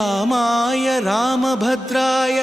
रामाय रामभद्राय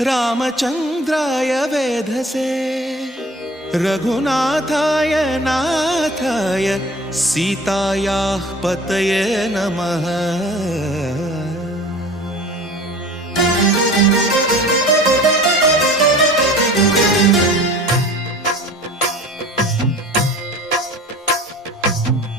रामचन्द्राय वेधसे रघुनाथाय नाथाय सीतायाः पतये नमः।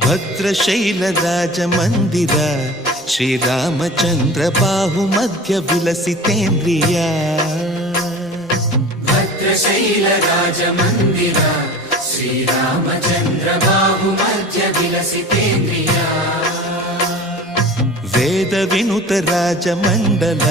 भद्रशैलराजमन्दिर श्रीरामचन्द्र बाहुमध्य विलसितेन्द्रिया। भद्रशैलराजमन्दिर श्रीरामचन्द्र बाहुमध्य विलसितेन्द्रिया। वेदविनुत राजमण्डल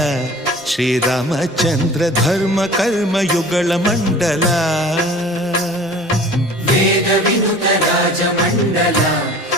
श्रीरामचन्द्र धर्म कर्म युगल मण्डल। वेदविनुत राजमण्डल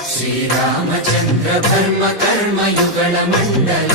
श्रीरामचन्द्र धर्म कर्म युगल मण्डल।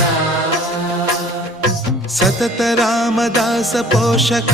सतत रामदास पोषक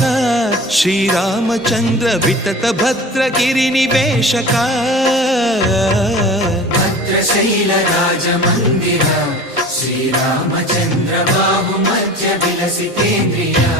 श्रीरामचन्द्र वितत भद्रगिरि निवेशक। भद्रशैल राजमन्दिर श्रीरामचन्द्र बाहुमध्य विलसितेन्द्रिया।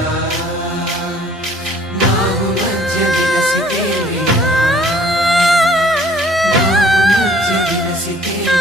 बाहुमध्य विलसितेन्द्रिया। बाहुमध्य विलसितेन्द्रिया।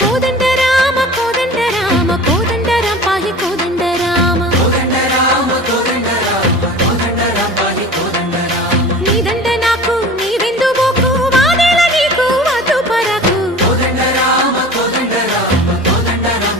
कोदंड राम कोदंड राम कोदंड राम पाहि कोदंड राम। कोदंड राम कोदंड राम कोदंड राम पाहि कोदंड राम। नी दंड नाकु नी विंदु बोकु वादेला नीकु वातु परकु। कोदंड राम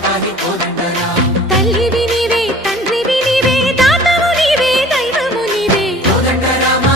पाहि कोदंड राम। तल्लिवि नीवे तंड्रिवि नीवे दातवु नीवे दैवमु नीवे। कोदंड राम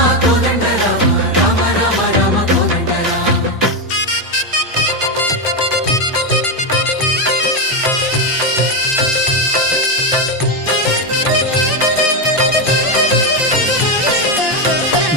राम राम राम कोदंड राम।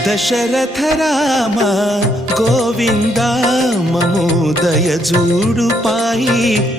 दशरथ राम गोविंद ममोदय जूडु पाई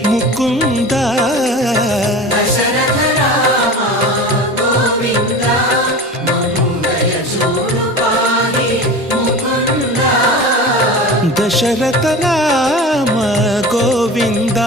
मुकुंद। दशरथ राम गोविंद ममोदय जूडु पाहि मुकुंद। दशरथ राम गोविंद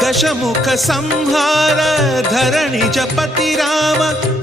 दशमुख संहार धरणि जपति राम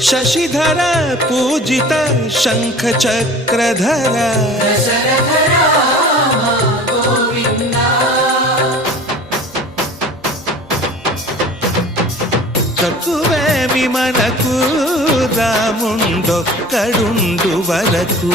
शशिधर पूजित शंख चक्रधर। दशरथ राम गोविंद। चकुवे विमनकु रामुंडొక్కడుండు వరకు।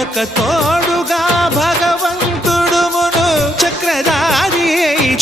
ఒక తోడుగా భగవంతుడు మును చక్రధారి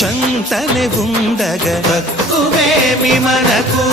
చంతనే ఉండగ తక్కువేమి మనకు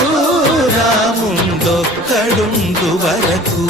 రాముండొక్కడుండు వరకు।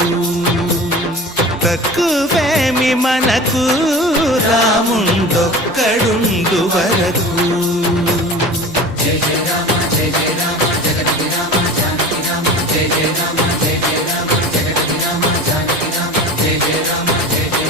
తక్కువేమి మనకు రాముండొక్కడుండు వరకు। जय जय राम जगति राम जानकी राम। जय जय राम जगति राम जानकी राम। जय जय राम जगति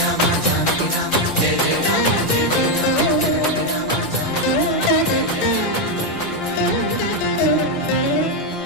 राम जानकी राम। जय जय राम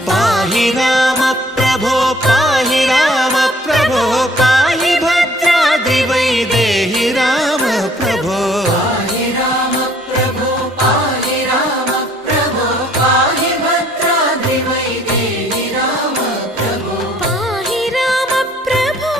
पाहि राम प्रभो पाहि राम प्रभो पाहि भद्राद्रि वैदेहि राम प्रभो। पाहि राम प्रभो पाहि राम प्रभो पाहि भद्राद्रि वैदेहि राम प्रभो। पाहि राम प्रभो।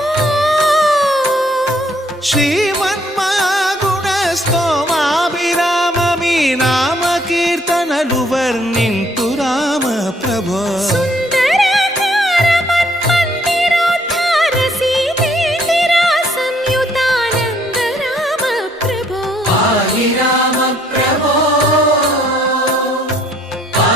श्रीमन्